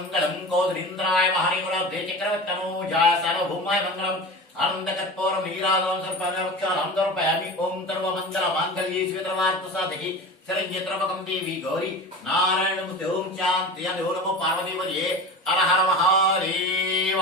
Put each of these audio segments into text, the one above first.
మంగళం కోదరింద్రాయ మహనీయులబ్ధే చక్రవర్తనోజాయ సర్వభౌమాయ మంగళం ఆనందకర్పూరం నీరాజనం సర్పమేవక్షాలందరూపయామి ఓం సర్వమంగళ మాంగళ్యే శ్వేతవార్త సాధకి శరణ్యత్రమకం దేవి గౌరీ నారాయణముతే ఓం శాంతి అని ఓ నమో పార్వతీపదే హర హర మహాదేవ.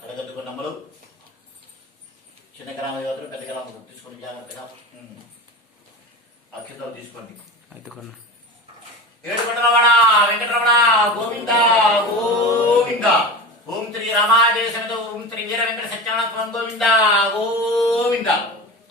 కడగద్దుకున్నమ్మలు చిన్న గ్రామ యువతలు పెద్ద గ్రామం తీసుకోండి జాగ్రత్తగా. అక్షతలు తీసుకోండి. ఏడుకొండలవాడ వెంకటరమణ గోవింద గోవింద. ఓం శ్రీ రమాదేవి సమేత ఓం శ్రీ వీర వెంకట సత్యనారాయణ గోవింద గోవింద.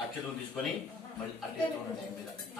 అక్షతలు తీసుకొని మళ్ళీ అట్లా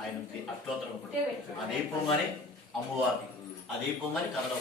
ఆయన అష్టోత్తరం అదే పొంగని అమ్మవారి అదే పొంగని కథలో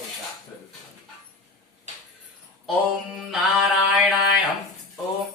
ఓం నారాయణాయ ఓం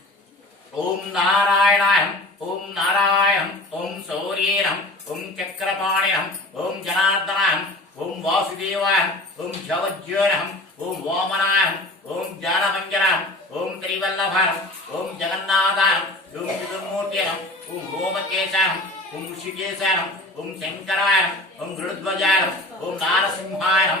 ఓం నారాయణాయ ఓం నారాయణ ఓం శౌర్యేరం ఓం చక్రపాణిరం ఓం జనార్దనాయ ఓం వాసుదేవాయ ఓం జవజ్యోరం ఓం వామనాయం ఓం జానమంజనం ఓం త్రివల్లభరం ఓం జగన్నాథారం ఓం చతుర్మూర్తిరం ఓం ఓమకేశారం ఓం ఋషికేశారం ఓం శంకరాయం ఓం గరుడ్ధ్వజాయం ఓం నారసింహాయం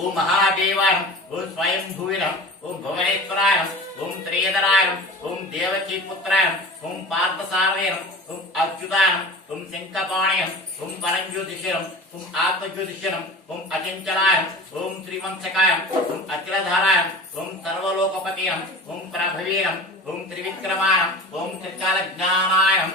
ఓం మహాదేవాయం ఓం స్వయంభూవిరం ఓం భువనేశ్వరాయం ఓం త్రియధరాయం ఓం దేవకీపుత్రాయం ఓం పార్థసారథీరం ఓం అచ్యుతాయం ఓం శంఖపాణయం ఓం పరంజ్యోతిషరం ఓం ఆత్మజ్యోతిషరం ఓం అచంచలాయం ఓం శ్రీమంసకాయం ఓం అఖిలధారాయం ఓం సర్వలోకపతియం ఓం ప్రభవీరం ఓం త్రివిక్రమాయం ఓం త్రికాలజ్ఞానాయం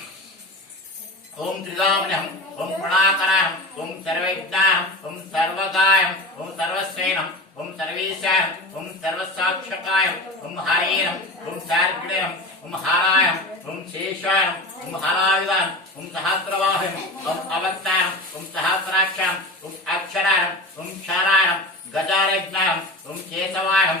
ఓం త్రిదామనం ఓం ప్రణాకరాయం ఓం సర్వజ్ఞానం ఓం సర్వగాయం ఓం సర్వశ్రేణం ఓం సర్వేశాయం ఓం సర్వసాక్షకాయం ఓం హరేరం ఓం శార్గిణం ఓం హారాయం ఓం శేషాయం ఓం హరాయుధాయం ఓం సహస్రవాహం ఓం అవక్తాయం ఓం సహస్రాక్షాం ఓం అక్షరాయం ఓం క్షారాయం గజారజ్ఞాయం ఓం కేశవాయం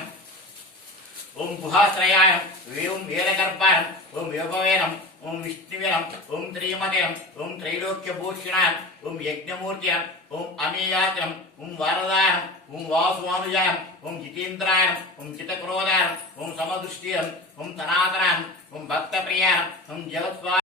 ఓం గుహాశ్రయాయం ఓం వీరగర్భాయం ఓం యోగవేరం ఓం విష్ణువీరం ఓం త్రిమదేవం ఓం త్రైలోక్యభూషణాయం ఓం యజ్ఞమూర్తియం ఓం అమేయాత్రం ఓం వరదాయం ఓం వాసువానుజాయం ఓం జితేంద్రాయం ఓం జితక్రోధాయం ఓం సమదృష్టియం ఓం సనాతనాయం ఓం భక్తప్రియాయం ఓం జగత్స్వా